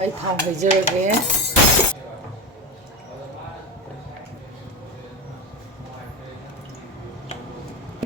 ꯑꯩ ꯊꯥꯎ ꯍꯩꯖꯔꯒꯦ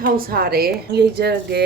ꯊꯥꯎ ꯁꯥꯔꯦ ꯌꯩꯖꯔꯒꯦ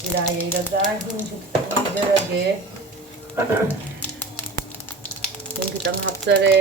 ꯖꯤꯔꯥ ꯌꯩꯔꯒ ꯍꯤꯡꯁꯨ ꯈꯤꯇꯪ ꯌꯩꯖꯔꯒꯦ ꯍꯤꯡ ꯈꯤꯇꯪ ꯍꯥꯞꯆꯔꯦ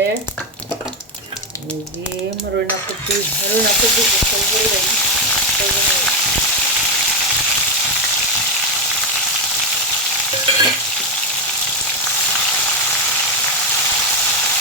ꯑꯗꯒꯤ ꯃꯔꯣꯏ ꯅꯥꯀꯨꯞꯄꯤ ꯁꯧꯖꯤꯜꯂꯅꯤ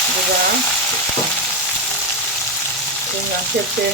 ꯑꯗꯨꯒ ꯊꯨꯝ ꯉꯥꯡꯁꯦꯞꯁꯦ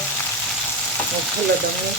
ꯉꯧꯁꯜꯂꯗꯕꯅꯤ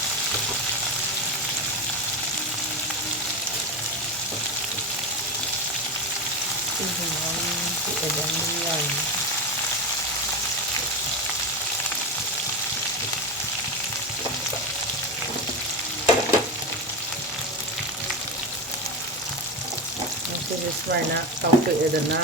ꯃꯁꯤꯁꯦ ꯁꯨꯃꯥꯏꯅ ꯇꯥꯎꯊꯣꯛꯑꯦꯗꯅ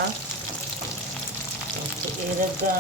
ꯇꯥꯎꯊꯣꯛꯑꯦꯔꯒ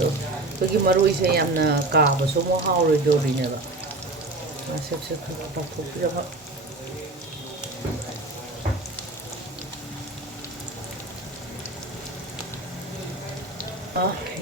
ꯑꯩꯈꯣꯏꯒꯤ ꯃꯔꯣꯏꯁꯦ ꯌꯥꯝꯅ ꯀꯥꯕꯁꯨ ꯑꯃꯨꯛ ꯍꯥꯎꯔꯣꯏꯗꯧꯔꯤꯅꯦꯕ ꯉꯥꯁꯦꯞꯁꯦ ꯈꯔ ꯇꯥꯎꯊꯣꯛꯄꯤꯔꯒ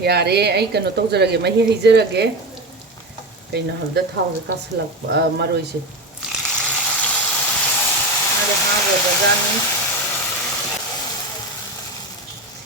ꯌꯥꯔꯦ ꯑꯩ ꯀꯩꯅꯣ ꯇꯧꯖꯔꯒꯦ ꯃꯍꯤ ꯍꯩꯖꯔꯒꯦ ꯀꯩꯅꯣ ꯍꯥꯏꯕꯗ ꯊꯥꯎꯁꯦ ꯀꯥꯁꯜꯂꯛꯄ ꯃꯔꯣꯏꯁꯦ ꯍꯥꯞꯄ꯭ꯔꯕꯖꯥꯠꯅꯤ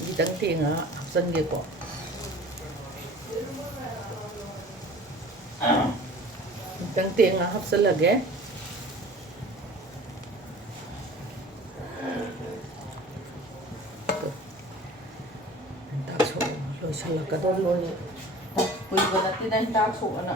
ꯈꯤꯇꯪ ꯇꯦꯡꯉ ꯍꯥꯞꯆꯟꯒꯦꯀꯣ ꯈꯤꯇꯪ ꯇꯦꯡꯉ ꯍꯥꯞꯆꯜꯂꯒꯦ ꯍꯦꯟꯇꯥꯛ ꯁꯣꯛ ꯂꯣꯏꯁꯤꯜꯂꯛꯀꯗꯧꯔꯤ ꯂꯣꯏ ꯀꯨꯏꯕ ꯅꯠꯇꯦꯗ ꯍꯦꯟꯇꯥꯛ ꯁꯣꯛꯑꯅ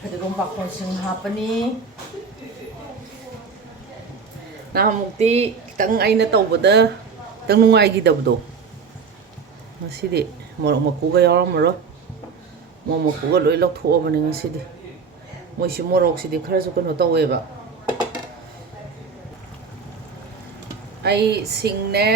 ꯐꯗꯤꯒꯣꯝ ꯄꯥꯈꯣꯟꯁꯤꯡ ꯍꯥꯞꯄꯅꯤ ꯅꯍꯥꯟꯃꯨꯛꯇꯤ ꯈꯤꯇꯪ ꯑꯩꯅ ꯇꯧꯕꯗ ꯈꯤꯇꯪ ꯅꯨꯡꯉꯥꯏꯈꯤꯗꯕꯗꯣ ꯉꯁꯤꯗꯤ ꯃꯣꯔꯣꯛ ꯃꯀꯨꯒ ꯌꯥꯎꯔꯝꯃꯔꯣꯏ ꯃꯣꯔꯣꯛ ꯃꯀꯨꯒ ꯂꯣꯏ ꯂꯧꯊꯣꯛꯑꯕꯅꯤ ꯉꯁꯤꯗꯤ ꯃꯣꯏꯁꯤ ꯃꯣꯔꯣꯛꯁꯤꯗꯤ ꯈꯔꯁꯨ ꯀꯩꯅꯣ ꯇꯧꯋꯦꯕ ꯑꯩ ꯁꯤꯡꯅꯦ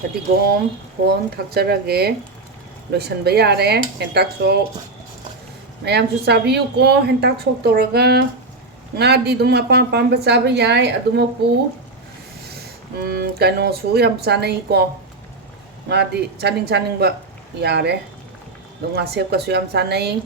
ꯐꯗꯤꯒꯣꯝ ꯍꯣꯟ ꯊꯥꯛꯆꯔꯒꯦ ꯂꯣꯏꯁꯟꯕ ꯌꯥꯔꯦ ꯍꯦꯟꯇꯥꯛ ꯁꯣꯛ ꯃꯌꯥꯝꯁꯨ ꯆꯥꯕꯤꯌꯨꯀꯣ ꯍꯦꯟꯇꯥꯛ ꯁꯣꯛ ꯇꯧꯔꯒ ꯉꯥꯗꯤ ꯑꯗꯨꯝ ꯑꯄꯥꯝ ꯑꯄꯥꯝꯕ ꯆꯥꯕ ꯌꯥꯏ ꯑꯗꯨꯃꯛꯄꯨ ꯀꯩꯅꯣꯁꯨ ꯌꯥꯝ ꯆꯥꯅꯩꯀꯣ ꯉꯥꯗꯤ ꯆꯥꯅꯤꯡꯕ ꯌꯥꯔꯦ ꯑꯗꯣ ꯉꯥꯁꯦꯞꯀꯁꯨ ꯌꯥꯝ ꯆꯥꯅꯩ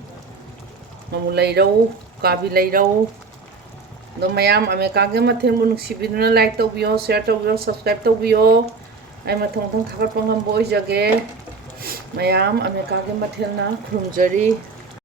ꯉꯥꯃꯨ ꯂꯩꯔꯧ ꯎꯀꯥꯕꯤ ꯂꯩꯔꯧ ꯑꯗꯣ ꯃꯌꯥꯝ ꯑꯃꯦꯔꯤꯀꯥꯒꯤ ꯃꯊꯦꯜꯕꯨ ꯅꯨꯡꯁꯤꯕꯤꯗꯨꯅ ꯂꯥꯏꯛ ꯇꯧꯕꯤꯌꯣ ꯁꯤꯌꯔ ꯇꯧꯕꯤꯌꯣ ꯁꯕꯁꯀ꯭ꯔꯥꯏꯕ ꯇꯧꯕꯤꯌꯣ ꯑꯩ ꯃꯊꯪ ꯊꯥꯒꯠꯄ ꯉꯝꯕ ꯑꯣꯏꯖꯒꯦ ꯃꯌꯥꯝ ꯑꯃꯦꯔꯤꯀꯥꯒꯤ ꯃꯊꯦꯜꯅ ꯈꯨꯔꯨꯝꯖꯔꯤ